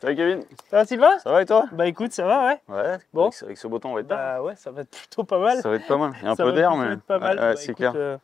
Salut Kevin. Ça va Sylvain? Ça va et toi? Bah écoute, ça va, ouais. Ouais, Bon. avec ce beau temps, on va être bien. Bah ouais, ça va être plutôt pas mal. Ça va être pas mal. Il y a un Ça peu va d'air, plutôt mais être pas mal. ouais, Bah, c'est écoute, clair.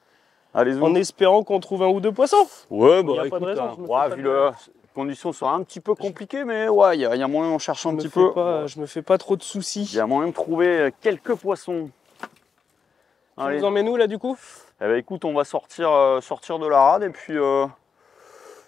Allez, en espérant qu'on trouve un ou deux poissons. Ouais, Il y bah a pas de écoute, raison, je me fais ouais, pas vu de- les conditions sont un petit peu compliquées, mais ouais, il y a moyen d'en chercher un petit peu. Je me fais pas trop de Il soucis. y a moyen de trouver quelques poissons. Tu Allez. nous emmènes où là du coup? Eh ben, écoute, on va sortir de la rade et puis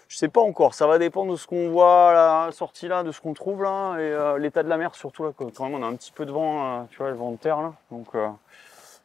je sais pas encore. Ça va dépendre de ce qu'on voit à la sortie là, de ce qu'on trouve là et l'état de la mer surtout là. Quand même, on a un petit peu de vent, tu vois, le vent de terre là. Donc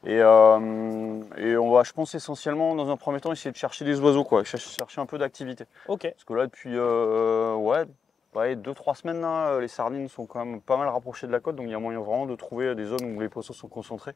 et on va, je pense essentiellement dans un premier temps essayer de chercher des oiseaux quoi, chercher un peu d'activité. Ok. Parce que là depuis ouais, 2-3 semaines là, les sardines sont quand même pas mal rapprochées de la côte, donc il y a moyen vraiment de trouver des zones où les poissons sont concentrés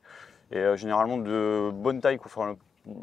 et généralement de bonne taille, quoi, enfin,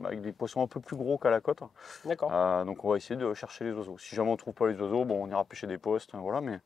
avec des poissons un peu plus gros qu'à la côte. D'accord. Donc on va essayer de chercher les oiseaux. Si jamais on ne trouve pas les oiseaux, bon, on ira pêcher des postes, voilà, mais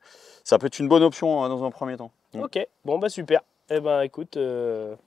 ça peut être une bonne option dans un premier temps. Ok. Bon bah super. Eh ben écoute,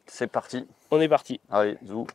C'est parti. on est parti. Allez, zou.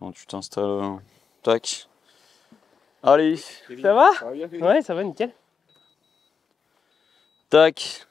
Bon, tu t'installes. Tac. Allez. Ça va? Ça va bien, Kevin? Ouais, ça va nickel. Tac.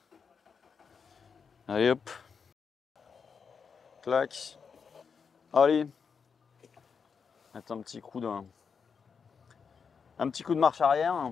Allez hop. Clac. Allez. Mettre un petit coup de marche arrière.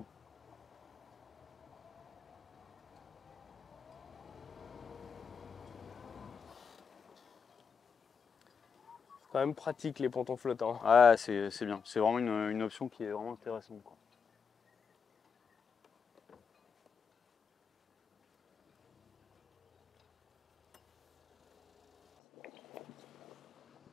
Quand même pratique les pontons flottants. Ouais, c'est bien. C'est vraiment une option qui est vraiment intéressante, quoi.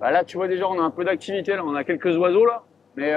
Bah là, tu vois déjà, on a un peu d'activité, là, on a quelques oiseaux là, mais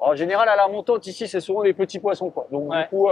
en général à la montante ici, c'est souvent des petits poissons, quoi. Donc Ouais. du coup,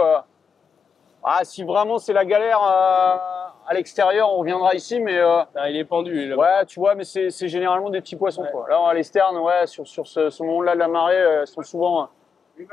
si vraiment c'est la galère à l'extérieur, on reviendra ici, mais Ah, il est pendu. Là. ouais, tu vois, mais c'est généralement des petits poissons, Ouais. quoi. Là, les sternes, ouais, sur ce moment-là de la marée, elles sont souvent, elles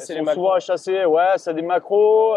c'est sont les souvent à chasser. Ouais, c'est des macros,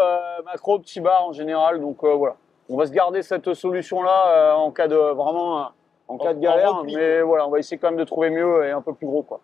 petits bars en général. Donc voilà, on va se garder cette solution-là en cas de vraiment, en cas de galère. repli, Mais voilà, on va essayer quand même de trouver mieux et un peu plus gros, quoi.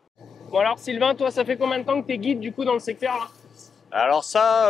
Bon alors Sylvain, toi ça fait combien de temps que tu es guide du coup dans le secteur là? Alors ça,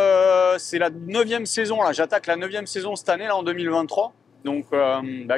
c'est la 9e saison là. J'attaque la 9e saison cette année là en 2023. Donc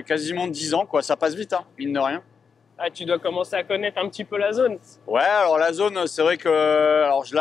quasiment 10 ans, quoi. Ça passe vite, hein, mine de rien. Ah, tu dois commencer à connaître un petit peu la zone. Ouais, alors la zone, c'est vrai que alors je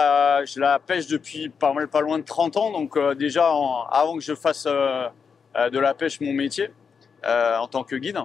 la pêche depuis pas loin de 30 ans. Donc déjà avant que je fasse de la pêche mon métier en tant que guide.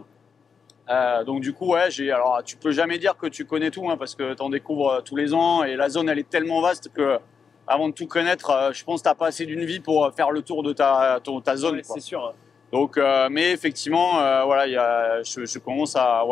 Donc du coup, ouais, alors tu peux jamais dire que tu connais tout, hein, parce que tu en découvres tous les ans et la zone elle est tellement vaste que avant de tout connaître, je pense que tu n'as pas assez d'une vie pour faire le tour de ta zone. Ouais, c'est sûr. Donc, mais effectivement, voilà, je commence à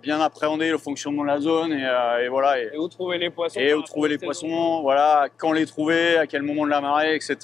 bien appréhender le fonctionnement de la zone et voilà. Et où trouver les poissons? Et où trouver les poissons, voilà, quand les trouver, à quel moment de la marée, etc.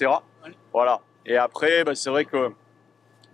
Ouais. Voilà. Et après, c'est vrai que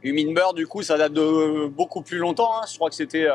Humminbird, du coup, ça date de beaucoup plus longtemps, hein. Je crois que c'était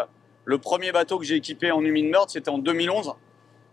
le premier bateau que j'ai équipé en Humminbird, c'était en 2011.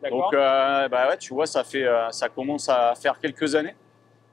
D'accord. Donc, ouais, tu vois, ça commence à faire quelques années.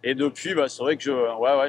Et depuis, c'est vrai que je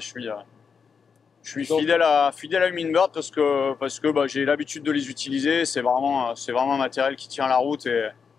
suis fidèle à Humminbird parce que j'ai l'habitude de les utiliser. C'est vraiment un matériel qui tient la route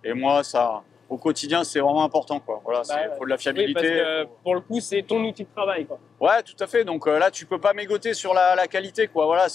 et moi, ça, au quotidien, c'est vraiment important, quoi. Voilà, faut de la fiabilité. Oui, parce que pour le coup, c'est ton outil de travail, quoi. Ouais, tout à fait. Donc là, tu peux pas mégoter sur la qualité, quoi. Voilà,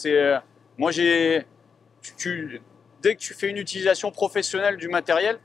moi, dès que tu fais une utilisation professionnelle du matériel,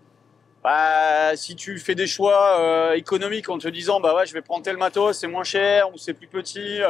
si tu fais des choix économiques en te disant, ouais, je vais prendre tel matos, c'est moins cher ou c'est plus petit,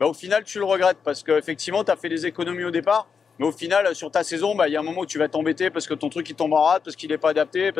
au final, tu le regrettes parce qu'effectivement, tu as fait des économies au départ. Mais au final, sur ta saison, il y a un moment où tu vas t'embêter parce que ton truc il tombe en rade, parce qu'il n'est pas adapté,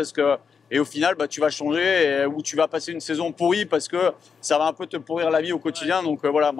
et au final, tu vas changer ou tu vas passer une saison pourrie parce que ça va un peu te pourrir la vie au quotidien. Donc voilà,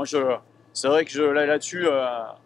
c'est vrai que là-dessus,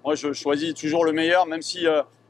moi je choisis toujours le meilleur, même si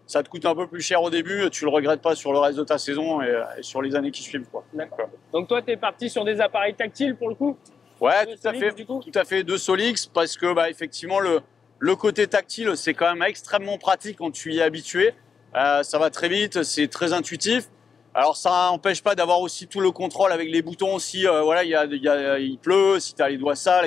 ça te coûte un peu plus cher au début, tu le regrettes pas sur le reste de ta saison et sur les années qui suivent, quoi. D'accord. Donc toi, tu es parti sur des appareils tactiles pour le coup? Ouais, Deux tout à Solix, fait. du coup Tout à fait, de Solix, parce que effectivement, le côté tactile, c'est quand même extrêmement pratique quand tu y es habitué. Ça va très vite, c'est très intuitif. Alors ça n'empêche pas d'avoir aussi tout le contrôle avec les boutons aussi. Voilà, il pleut, si tu as les doigts sales,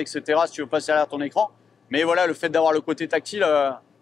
etc. Si tu veux passer derrière ton écran. Mais voilà, le fait d'avoir le côté tactile,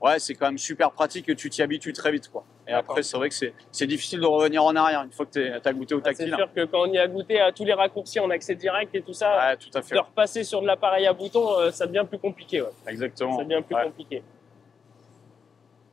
ouais, c'est quand même super pratique et tu t'y habitues très vite, quoi. Et après, c'est vrai que c'est difficile de revenir en arrière une fois que tu as goûté au tactile. C'est sûr que quand on y a goûté à tous les raccourcis en accès direct et tout ça, ouais, tout à fait. de repasser sur de l'appareil à boutons, ça devient plus compliqué. Ouais. Exactement. Ça devient plus compliqué.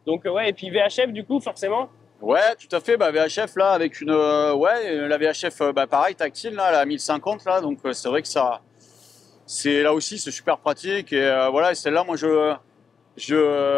Donc ouais, et puis VHF du coup, forcément. Ouais, tout à fait. Bah, VHF là, avec une, la VHF, pareil, tactile là, la 1050 là. Donc c'est vrai que ça, c'est là aussi, c'est super pratique. Et voilà, celle-là, moi le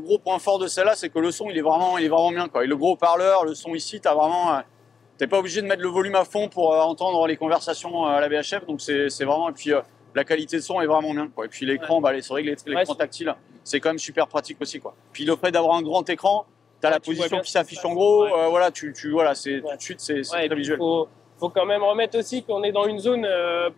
gros point fort de celle-là, c'est que le son, il est vraiment bien, quoi. Et le gros parleur, le son ici, t'es pas obligé de mettre le volume à fond pour entendre les conversations à la VHF. Donc c'est vraiment, et puis la qualité de son est vraiment bien, quoi. Et puis l'écran, c'est vrai que l'écran tactile, c'est quand même super pratique aussi, quoi. Puis le fait d'avoir un grand écran, t'as la position qui s'affiche en gros, voilà, voilà, c'est tout de suite, c'est très visuel. Faut quand même remettre aussi qu'on est dans une zone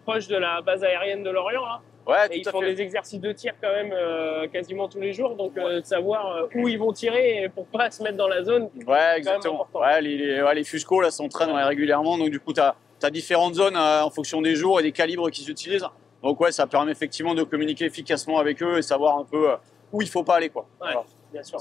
proche de la base aérienne de Lorient, là. Ouais, et ils font des exercices de tir quand même quasiment tous les jours, donc de savoir où ils vont tirer pour pas se mettre dans la zone. Ouais, exactement. Ouais, les Fusco là s'entraînent régulièrement, donc du coup tu as différentes zones en fonction des jours et des calibres qui s'utilisent. Donc ouais, ça permet effectivement de communiquer efficacement avec eux et savoir un peu où il faut pas aller, quoi. Ouais, alors, bien sûr.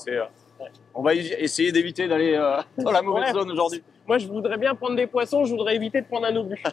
On va essayer d'éviter d'aller dans la mauvaise zone aujourd'hui. Moi, je voudrais bien prendre des poissons, je voudrais éviter de prendre un obus.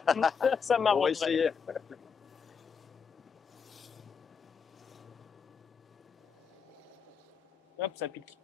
Ça m'arrange. On va essayer. Hop, ça pique.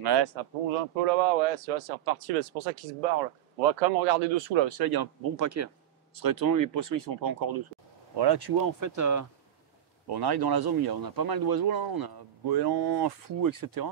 Ouais, ça plonge un peu là-bas, ouais, c'est reparti, c'est pour ça qu'ils se barrent là. On va quand même regarder dessous là, parce que là il y a un bon paquet. Ce serait étonnant que les poissons ils sont pas encore dessous. Voilà, tu vois en fait, on arrive dans la zone où on a pas mal d'oiseaux là, on a goélands, fous, etc.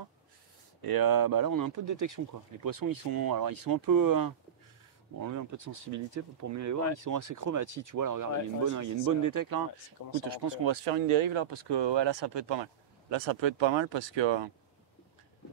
Et là on a un peu de détection, quoi. Les poissons ils sont un peu, on va enlever un peu de sensibilité pour mieux les voir, ils sont assez chromatiques, tu vois, là, regarde, il y a une bonne détecte là. Écoute, je pense qu'on va se faire une dérive là, parce que là ça peut être pas mal. Là ça peut être pas mal parce que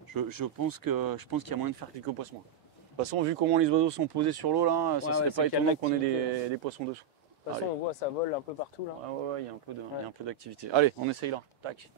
je pense qu'il y a moyen de faire quelques poissons. De toute façon, vu comment les oiseaux sont posés sur l'eau là, ça serait pas étonnant qu'on ait des poissons dessous. De toute façon, on voit ça vole un peu partout là. Ouais, il y a un peu d'activité. Allez, on essaye là. Tac.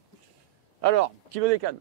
Alors, qui veut des cannes?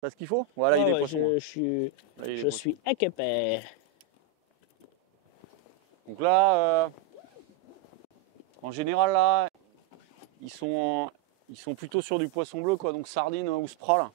T'as ce qu'il faut? Voilà, il y a des poissons. Je suis équipé. Donc là, en général là, ils sont plutôt sur du poisson bleu, quoi. Donc sardine ou spral.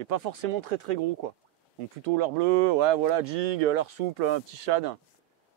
Et pas forcément très très gros, quoi. Donc plutôt leur bleu, ouais, voilà, jig, leur souple, un petit shad.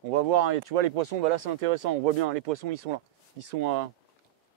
On va voir, et tu vois les poissons, là c'est intéressant, on voit bien, les poissons ils sont là. Ils sont,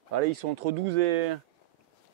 allez, ils sont entre 12 et...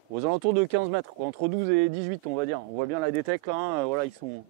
aux alentours de 15 mètres, quoi. Entre 12 et 18 on va dire. On voit bien la détecte là, voilà, ils sont...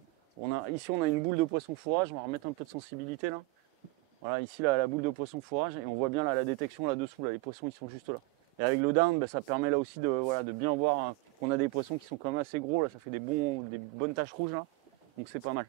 Ici on a une boule de poisson fourrage, on va remettre un peu de sensibilité là. Voilà, ici la boule de poisson fourrage, et on voit bien là, la détection là-dessous, là, les poissons ils sont juste là. Et avec le down, ça permet là aussi de bien voir qu'on a des poissons qui sont quand même assez gros. Là, ça fait des bonnes taches rouges là. Donc c'est pas mal.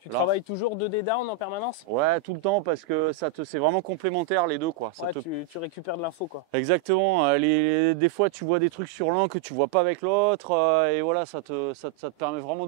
Tu travailles toujours 2D down en permanence? Ouais, tout le temps, parce que c'est vraiment complémentaire les deux, quoi. Tu récupères de l'info, quoi. Exactement. Des fois tu vois des trucs sur l'un que tu vois pas avec l'autre. Et voilà, ça te permet vraiment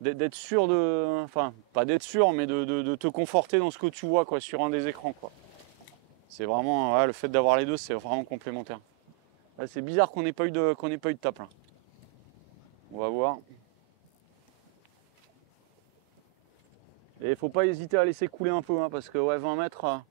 d'être sûr enfin pas d'être sûr, mais de te conforter dans ce que tu vois, quoi, sur un des écrans, quoi. C'est vraiment, le fait d'avoir les deux, c'est vraiment complémentaire. Là, c'est bizarre qu'on n'ait pas eu de tape là. On va voir. Et il faut pas hésiter à laisser couler un peu, parce que 20 mètres,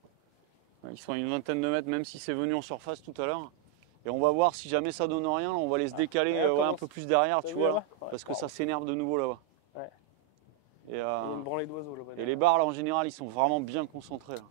ils sont à une vingtaine de mètres, même si c'est venu en surface tout à l'heure. Et on va voir si jamais ça donne rien, on va les se décaler un peu plus derrière, tu vois, là, parce que ça s'énerve de nouveau là-bas. Ouais. Et, il y a une branlée d'oiseaux là-bas. Et les barres là en général, ils sont vraiment bien concentrés là.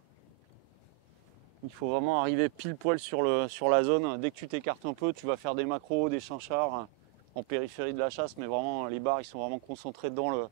Il faut vraiment arriver pile poil sur la zone. Dès que tu t'écartes un peu, tu vas faire des macros, des chinchards en périphérie de la chasse, mais vraiment les barres ils sont vraiment concentrés dans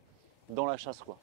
la chasse, quoi.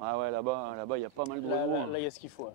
Ah ouais, là-bas il y a pas mal d'oiseaux. Là il y a ce qu'il faut.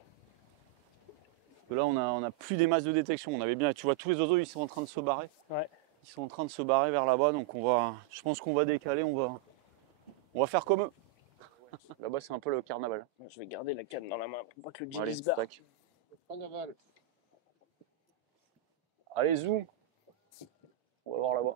Là on a plus des masses de détection. On avait bien, tu vois, tous les oiseaux ils sont en train de se barrer. Ouais. Ils sont en train de se barrer vers là-bas, donc je pense qu'on va décaler, on va faire comme eux. Là-bas c'est un peu le carnaval. Je vais garder la canne dans la main pour pas que le jig se barre. barre. Carnaval. Allez, zoom. On va voir là-bas.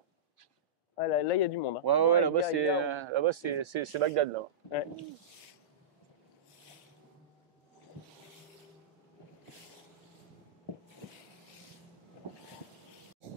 Ah, là, il y a du monde. Hein. Ouais, là-bas, c'est Bagdad, là. Ouais.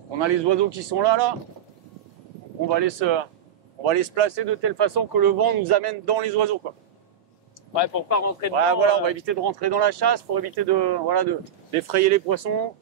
On a les oiseaux qui sont là. On va aller va les se placer de telle façon que le vent nous amène dans les oiseaux, quoi. Ouais, pour pas rentrer dedans. Ouais, voilà, on va éviter de rentrer dans la chasse pour éviter d'effrayer les poissons.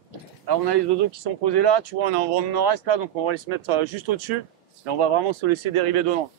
Là, on a les oiseaux qui sont posés là, tu vois, on est en vent de nord-est là, donc on va les se mettre juste au-dessus et on va vraiment se laisser dériver dedans.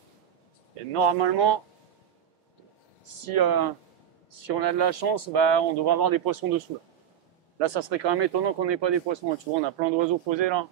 Et normalement, si on a de la chance, bah, on devrait avoir des poissons dessous. Là, ça serait quand même étonnant qu'on n'ait pas des poissons. Tu vois, on a plein d'oiseaux posés là.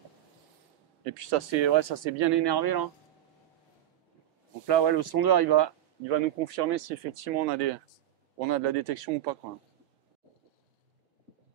Et puis ça s'est bien énervé là. Donc là, ouais, le sondeur, il va nous confirmer si effectivement on a de la détection ou pas, quoi.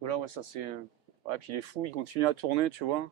Là, ouais, ça c'est. Ouais, puis il est fou, il continue à tourner, tu vois.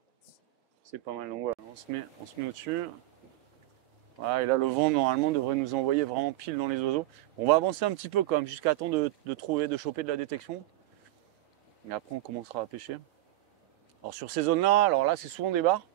C'est pas mal. Donc voilà, on se met au-dessus. Voilà, et là, le vent normalement devrait nous envoyer vraiment pile dans les oiseaux. On va avancer un petit peu quand même, jusqu'à temps de choper de la détection. Et après, on commencera à pêcher. Alors sur ces zones-là, alors là, c'est souvent des bars.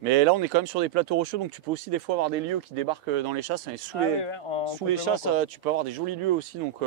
Mais là, on est quand même sur des plateaux rocheux, donc tu peux aussi des fois avoir des lieux qui débarquent dans les chasses. Et sous les chasses, tu peux avoir des jolis lieux aussi. Donc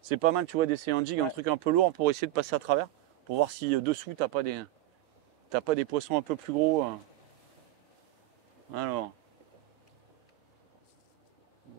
c'est pas mal, tu vois, d'essayer un jig, un truc un peu lourd pour essayer de passer à travers. Pour voir si dessous, t'as pas des poissons un peu plus gros. Alors.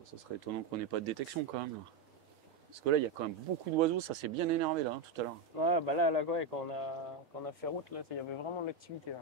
Ça serait étonnant qu'on n'ait pas de détection quand même. Là. Parce que là, il y a quand même beaucoup d'oiseaux. Ça s'est bien énervé là, tout à l'heure. Ouais, bah là ouais, quand on a fait route, là, il y avait vraiment de l'activité.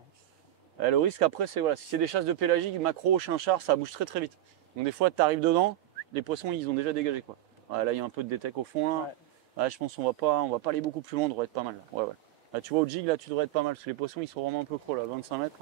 Le risque après, c'est voilà, si c'est des chasses de pélagique, maquereau, chinchard, ça bouge très très vite. Donc des fois, tu arrives dedans, les poissons, ils ont déjà dégagé, quoi. Ouais, là, il y a un peu de détec au fond, là. Ouais. Là, je pense qu'on va pas aller beaucoup plus loin, on devrait être pas mal. Là. Ouais, ouais. Là, tu vois, au jig, là, tu devrais être pas mal, parce que les poissons, ils sont vraiment un peu gros, là, 25 mètres.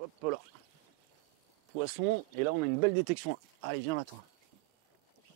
Hop là. Poisson, et là, on a une belle détection. Allez, viens là, toi.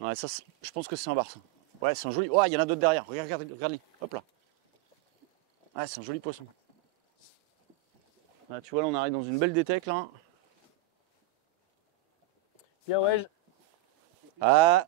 Ouais, ça, je pense que c'est un bar, ça. Ouais, c'est un joli. Ouais, il y en a d'autres derrière. Regarde-les. Hop là. Ouais, c'est un joli poisson. Là, tu vois, là, on arrive dans une belle détec, là. Bien, ouais. Ah,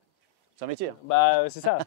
c'est un métier. Hein. Bah, c'est ça.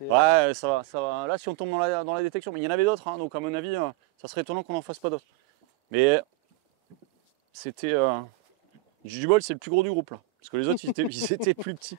Ouais, ça va. Là, si on tombe dans la détection, mais il y en avait d'autres, hein, donc à mon avis, ça serait étonnant qu'on n'en fasse pas d'autres. Mais c'était. Du bol, c'est le plus gros du groupe, là. Parce que les autres, ils étaient plus petits.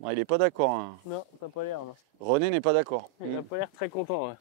Ouais, il est pas d'accord. Hein. Non, t'as pas l'air. Non. René n'est pas d'accord. Il a pas l'air très content. Ouais.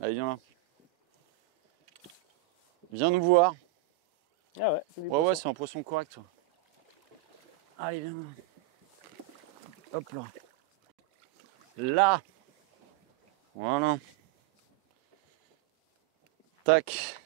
Allez, viens là. Viens nous voir. Ah ouais, c'est des poissons. Ouais, c'est un poisson correct. Toi. Allez, viens. Hop là. Là. Voilà. Tac.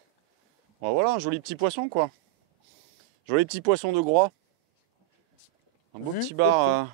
Bon, voilà, un joli petit poisson, quoi. Joli petit poisson de gros. Un beau petit bar.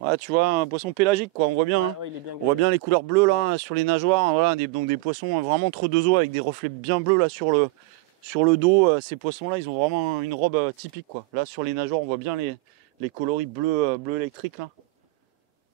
Ouais, tu vois, un poisson pélagique, quoi. On voit bien. Hein. Ouais, il est bien on voit bien les couleurs bleues là sur les nageoires. Voilà, donc des poissons vraiment entre deux os avec des reflets bien bleus là sur le dos. Ces poissons-là, ils ont vraiment une robe typique, quoi. Là, sur les nageoires, on voit bien les coloris bleu électriques là.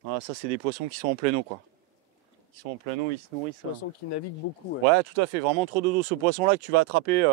Voilà, ça, c'est des poissons qui sont en plein eau, quoi. Ils sont en plein eau, ils se nourrissent. Poisson qui navigue beaucoup. Ouais, tout à fait. Vraiment entre deux os. Ce poisson-là que tu vas attraper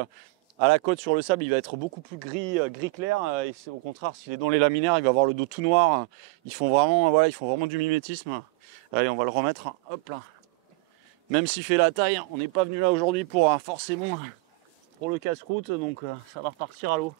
à la côte sur le sable, il va être beaucoup plus gris clair. Et au contraire, s'il est dans les laminaires, il va avoir le dos tout noir. Ils font vraiment du mimétisme. Allez, on va le remettre. Hop là. Même s'il fait la taille, on n'est pas venu là aujourd'hui pour forcément pour le casse-croûte, donc ça va repartir à l'eau.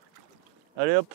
Allez hop.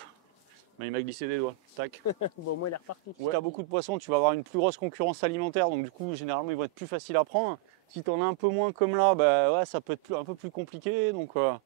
Il m'a glissé des doigts. Tac. Bon, moi, il est reparti. Si tu as beaucoup de poissons, tu vas avoir une plus grosse concurrence alimentaire, donc du coup, généralement, ils vont être plus faciles à prendre. Si tu en as un peu moins comme là, bah ouais, ça peut être un peu plus compliqué. Donc, parce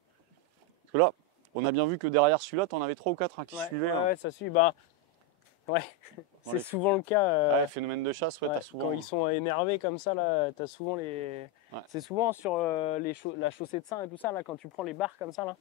que là, on a bien vu que derrière celui-là, tu en avais 3 ou 4 qui suivaient. Ouais, ça suit. Bah, ouais, c'est souvent le cas. Phénomène de chasse, ouais, t'as souvent. Quand ils sont énervés comme ça, là, t'as souvent les. Ouais. C'est souvent sur la chaussée de Saint et tout ça, là, quand tu prends les barres comme ça, là.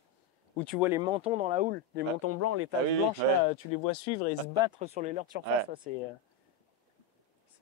Où tu vois les mentons dans la houle, les mentons blancs, les taches blanches, là, tu les vois suivre et se battre sur les leurres de surface.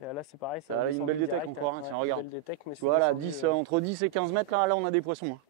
Là, c'est pareil. Là, une belle détec encore, hein, tiens, regarde. Mais tu vois, là, entre 10 et 15 mètres, là, on a des poissons. Hein.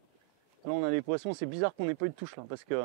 Là, on a des poissons, c'est bizarre qu'on n'ait pas eu de touche, là, parce que...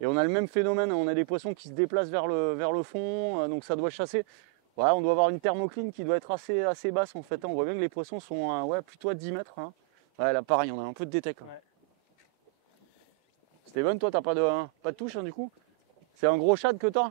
Et on a le même phénomène, on a des poissons qui se déplacent vers le fond, donc ça doit chasser. Ouais, on doit avoir une thermocline qui doit être assez basse, en fait. On voit bien que les poissons sont plutôt à 10 mètres. Hein. Ouais, là, pareil, on a un peu de détec. Hein. Ouais. Steven, toi, t'as pas de touche, hein, du coup? C'est un gros shad que t'as?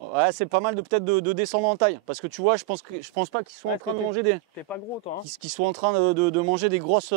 Ouais, c'est pas mal peut-être de descendre en taille. Parce que tu vois, je pense pas qu'ils soient en train de manger des... T'es pas gros, toi. Hein. Qu'ils soient en train de manger des grosses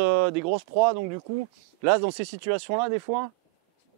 proies. Donc du coup, là, dans ces situations-là, des fois,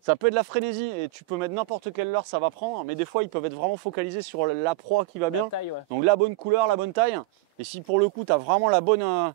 ça peut être la frénésie. Et tu peux mettre n'importe quelle leurre, ça va prendre. Mais des fois, ils peuvent être vraiment focalisés sur la proie qui va bien. La taille, ouais. Donc la bonne couleur, la bonne taille. Et si pour le coup, tu as vraiment la bonne...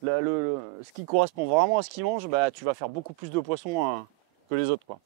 ce qui correspond vraiment à ce qu'ils mangent, bah, tu vas faire beaucoup plus de poissons que les autres, quoi.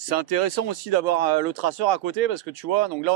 c'est intéressant aussi d'avoir le traceur à côté parce que tu vois, donc là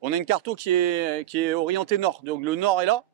on a une carto qui est orientée nord, donc le nord est là.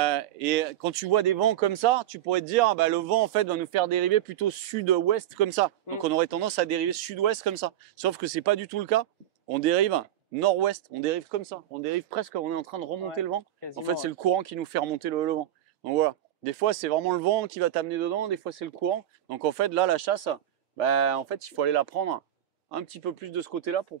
Et quand tu vois des vents comme ça, tu pourrais te dire, bah, le vent en fait va nous faire dériver plutôt sud-ouest comme ça. Donc on aurait tendance à dériver sud-ouest comme ça. Sauf que c'est pas du tout le cas. On dérive nord-ouest, on dérive comme ça. On dérive presque, on est en train de remonter le vent. En fait, c'est le courant qui nous fait remonter le vent. Donc voilà. Des fois, c'est vraiment le vent qui va t'amener dedans. Des fois, c'est le courant. Donc en fait, là, la chasse, bah, en fait, il faut aller la prendre un petit peu plus de ce côté-là pour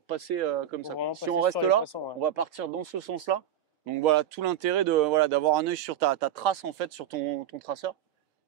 passer comme ça. Si on reste là, on va partir dans ce sens-là. Donc voilà, tout l'intérêt de voilà d'avoir un œil sur ta trace en fait sur ton traceur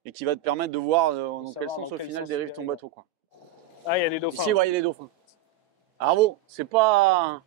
et qui va te permettre de voir dans quel sens au final dérive ton bateau quoi. Ah, il y a des dauphins. Ici, ouais, il y a des dauphins. Alors bon, c'est pas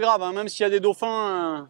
grave, hein, même s'il y a des dauphins,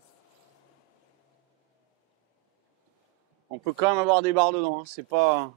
on peut quand même avoir des barres dedans. Hein, c'est pas.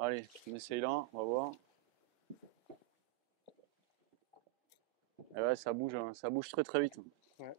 Allez, on essaye là, on va voir. Et ouais, ça bouge très très vite. Ouais.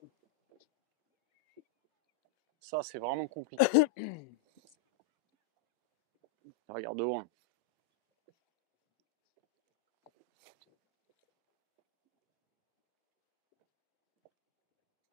Ça, c'est vraiment compliqué. Regarde de loin.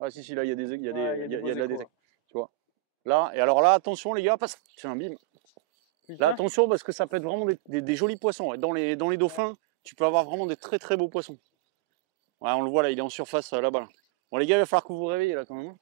Ah si, là, il y a de la détecte. Tu vois. Là, et alors là, attention les gars, parce... Tiens, bim. Là, attention, parce que ça peut être vraiment des jolis poissons. Dans les dauphins, tu peux avoir vraiment des très très beaux poissons. Ouais, on le voit là, il est en surface là-bas. Là. Bon les gars, il va falloir que vous vous réveillez là quand même.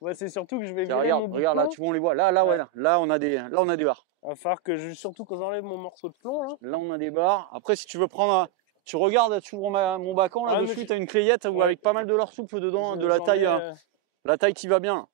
Ouais, c'est surtout que je vais virer regarde là, tu vois, on les voit. Là, ouais, là, on a des barres. Il va falloir que surtout que j'enlève mon morceau de plomb là. Là, on a des barres. Après, si tu veux prendre, tu regardes, tu ouvres mon bacan là dessus, tu as une clayette avec pas mal de leur souple dedans, de la taille qui va bien.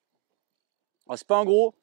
C'est pas un gros,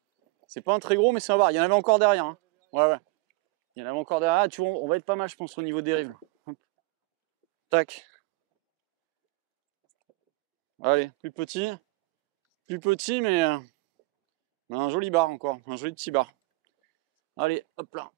c'est pas un très gros, mais c'est un bar. Il y en avait encore derrière. Hein. Ouais. Il y en avait encore derrière. Ah, tu vois, on va être pas mal, je pense, au niveau des rives. Tac. Allez, plus petit, mais un joli bar encore, un joli petit bar. Allez, hop là.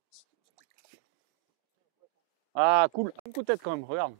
Ah, cool. Un coup de tête quand même, regarde.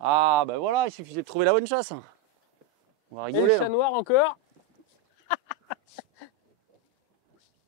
Ah, bah voilà, il suffisait de trouver la bonne chasse. On va rigoler. Et le chat noir encore.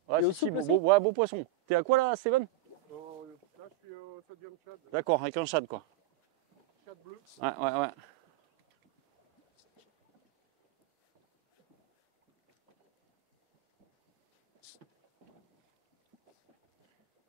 Ouais, si, beau poisson. T'es à quoi là, Steven? Là, je suis au sodium shad. D'accord, avec un shad quoi. Shad bleu. Ouais.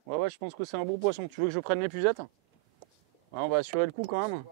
Ouais, je pense que c'est un beau poisson. Tu veux que je prenne l'épuisette? Ouais, on va assurer le coup quand même.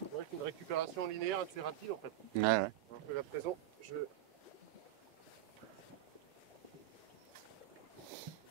Ouais, c'est une récupération linéaire assez rapide en fait. Ouais. Un peu la présent. Je ne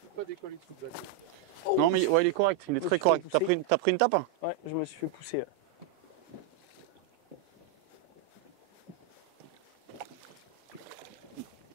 peux pas décoller sous le bateau. Non mais ouais, il est correct, il est très correct. T'as pris une tape? Ouais, je me suis fait pousser.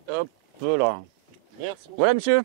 Hop là. Merci. Ouais monsieur.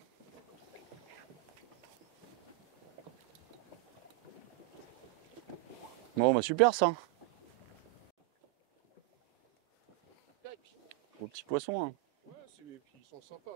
Bon bah super ça. Beau petit poisson. Hein. Ouais, et puis ils sont sympas.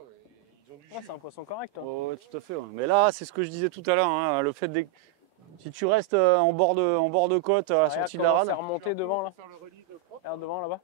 Ils ont du jus. C'est un poisson correct. Hein. Ouais, tout à fait. Ouais. Mais là, c'est ce que je disais tout à l'heure. Hein, le fait de... Si tu restes en bord de côte à la sortie de la rade. C'est remonté devant là. Regarde devant là-bas.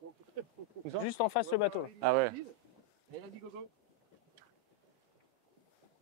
Juste en face le bateau. Là. Ah ouais.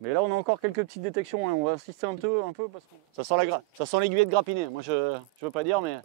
Mais là, on a encore quelques petites détections. Hein. On va insister un peu parce que ça sent l'aiguillette grappinée. Moi, je veux pas dire, mais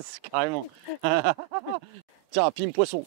c'est carrément. Tiens, pim poisson.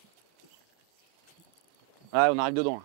Ouais, on arrive dedans.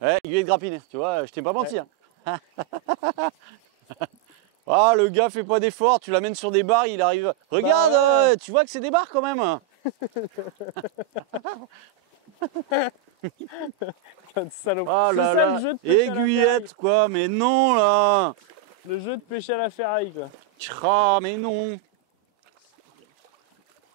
Là. Ouais, aiguillette grappinée. Tu vois, je t'ai pas menti. Ouais. Hein. Ah, le gars fait pas d'effort. Tu l'amènes sur des barres, il arrive. Regarde, tu vois que c'est des barres quand même. Salope. Oh là là, aiguillette quoi, mais non là. Le jeu de pêcher à la ferraille quoi. Ah mais non.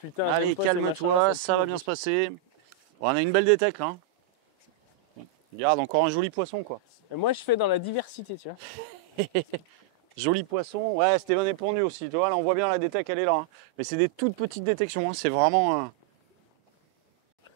Putain, allez, calme-toi, ça va bien se passer. Bon, on a une belle détecte là. Regarde, encore un joli poisson quoi. Et moi je fais dans la diversité, tu vois. Joli poisson, ouais, Steven est pendu aussi, tu vois, là on voit bien la détecte, elle est là. Hein. Mais c'est des toutes petites détections, hein. C'est vraiment...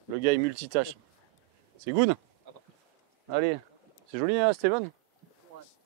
Le gars est multitâche. C'est good. Allez, c'est joli hein, Steven?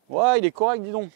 Ouais, il est correct, dis donc.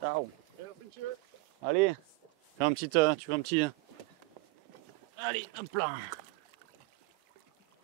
Ciao. Merci, monsieur. Allez, fais un petit, tu veux un petit... Allez, hop là.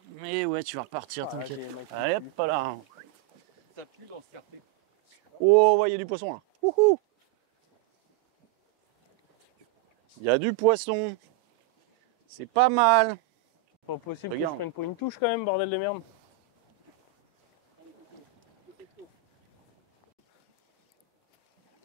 Mais ouais, tu vas repartir, t'inquiète. Allez, hop là. Ça pue dans ce quartier. Oh, ouais, il y a du poisson là. Wouhou. Il y a du poisson. C'est pas mal. Pas possible Regarde. que je prenne pour une touche quand même, bordel de merde.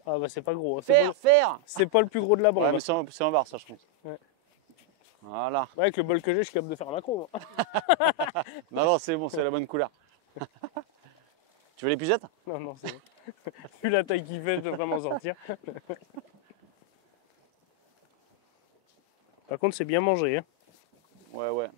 Ah bah c'est pas gros. Hein. Faire. C'est pas le plus gros de la bande. Ouais, Hein. mais c'est un bar, ça, je pense. Ouais. Voilà. Ouais, avec le bol que j'ai, je suis capable de faire un macro. Hein. Non, non, c'est bon, c'est la bonne couleur. Tu veux l'épuisette? Non, non, c'est bon. Vu la taille qu'il fait, je devrais m'en sortir. Par contre, c'est bien mangé. Hein. Ouais, ouais.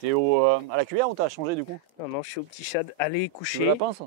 T'es à la cuillère ou t'as changé du coup? Non, non, je suis au petit Chad. Allez, Tu coucher. veux la pince?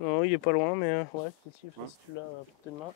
Non, il est pas loin, mais ouais, si tu l'as à portée de main.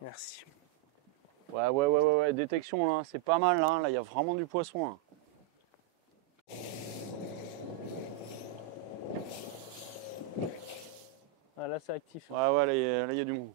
Merci. Ouais, détection là, c'est pas mal là, il y a vraiment du poisson là. Ah, là, c'est actif. Ouais, là, il y a du monde.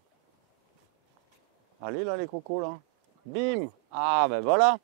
Allez là, les cocos là. Bim! Ah, ben voilà!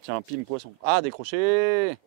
Tiens, pim, poisson. Ah, décroché!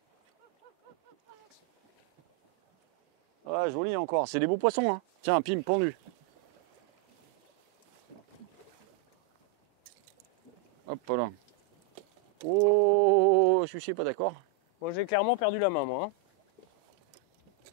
Ah, joli encore. C'est des beaux poissons, hein. Tiens, pim, pendu. Hop là. Oh, je suis pas d'accord. Bon, j'ai clairement perdu la main, moi. Hein.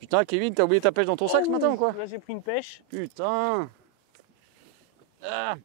Putain, Kevin, t'as oublié ta pêche dans ton sac ce matin ou quoi? Là, j'ai pris une pêche. Putain. Ah.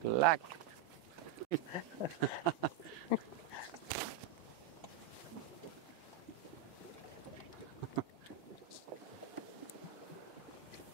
Clac.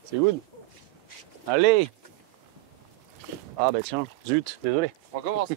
C'est good. Allez. Ah bah tiens, zut, désolé. On commence.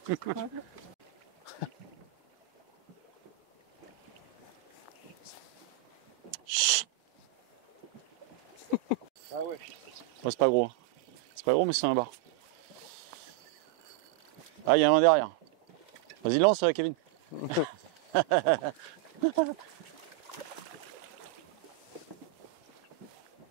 Chut. Ah ouais. Oh, c'est pas gros. C'est pas gros mais c'est un bar. Ah, il y a un derrière. Vas-y, lance Kevin.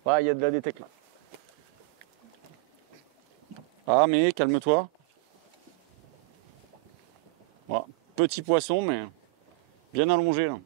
Ouais, il y a de la détecte là. Ah, mais calme-toi. Voilà. Petit poisson, mais bien allongé là.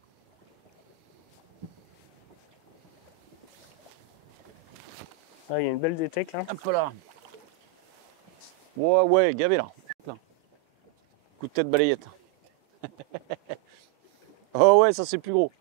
Ah, il y a une belle détecte là. Hop là. Ouais, gavé là. Coup de tête balayette. Oh ouais, ça c'est plus gros.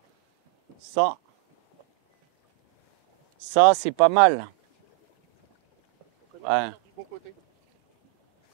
Ça c'est pas mal. Ouais. Du bon côté.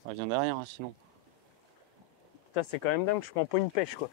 Ça vient derrière hein, sinon. Putain, c'est quand même dingue, je prends pas une pêche quoi.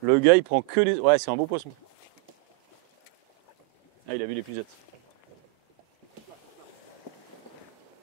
Le gars il prend que les... Ouais, c'est un beau poisson. Ah, il a vu les pucettes.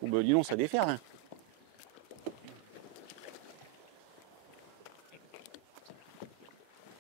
Oh bah dis donc, ça déferle. Hein.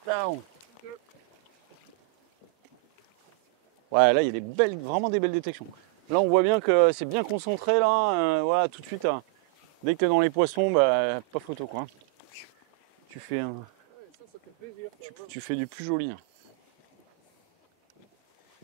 Down. Ouais, là il y a des belles, vraiment des belles détections. Là on voit bien que c'est bien concentré là. Voilà, tout de suite, dès que tu es dans les poissons, bah pas photo quoi. Tu fais un... Ouais, ça fait plaisir. Tu fais du plus joli. Hein.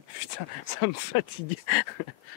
Putain, ça me fatigue.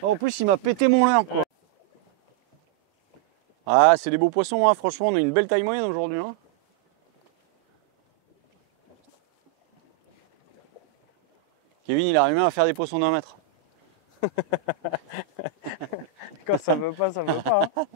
Oh, en plus il m'a pété mon leurre quoi. Ah, c'est des beaux poissons, hein. Franchement on a une belle taille moyenne aujourd'hui. Hein. Kevin il a arrivé à faire des poissons d'1 mètre. Quand ça veut pas, ça veut pas. Hein.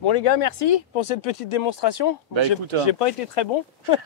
Bon les gars, merci pour cette petite démonstration. Bah, j'ai écoute, pas été très bon. Mais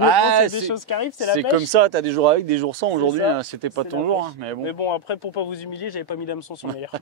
Ah, bon, c'est des choses qui arrivent, c'est la C'est pêche. comme ça, t'as des jours avec, des jours sans. Aujourd'hui, ça, c'était pas c'est ton la jour. pêche. Hein, mais bon. Mais bon, après, pour pas vous humilier, j'avais pas mis d'hameçon sur mes leurres.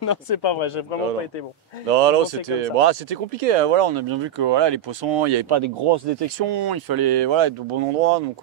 Non, c'est pas vrai, j'ai vraiment Non, pas non. été bon. Non, non, Bon, c'est c'était comme voilà, c'était compliqué. Voilà, on a bien vu que voilà, les poissons, il n'y avait pas des grosses détections. Il fallait voilà, être au bon endroit. Donc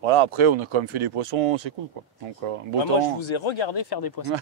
voilà, après, on a quand même fait des poissons, c'est cool quoi. Donc beau Bah, temps. moi, je vous ai regardé faire des poissons.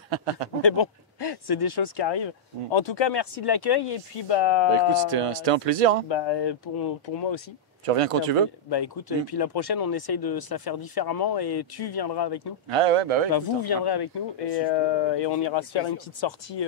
Mais bon, c'est des choses qui arrivent. Mm. En tout cas, merci de l'accueil. Et puis, bah. Bah écoute, c'était un plaisir. Hein. Bah, pour moi aussi. Tu reviens quand tu veux. Bah écoute, et puis la prochaine, on essaye de se la faire différemment et tu viendras avec nous. Ah ouais, bah ouais. Enfin, vous viendrez avec nous et on ira se faire une petite sortie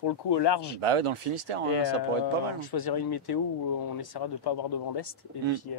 pour le coup au large. Bah ouais, dans le Finistère, hein, ça pourrait être pas mal. On choisira une météo où on essaiera de ne pas avoir de vent d'est et puis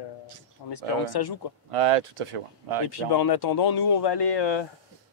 en espérant que ça joue quoi. Ouais, tout à fait. Ouais. Et puis bah, en attendant, nous on va aller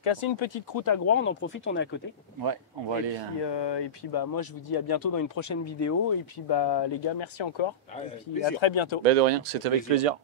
casser une petite croûte à Groix, on en profite, on est à côté. Ouais, on va aller. Et puis bah moi je vous dis à bientôt dans une prochaine vidéo et puis bah les gars merci encore. Et puis à plaisir. très bientôt. Bah de rien, c'était avec plaisir.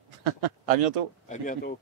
À bientôt. À bientôt.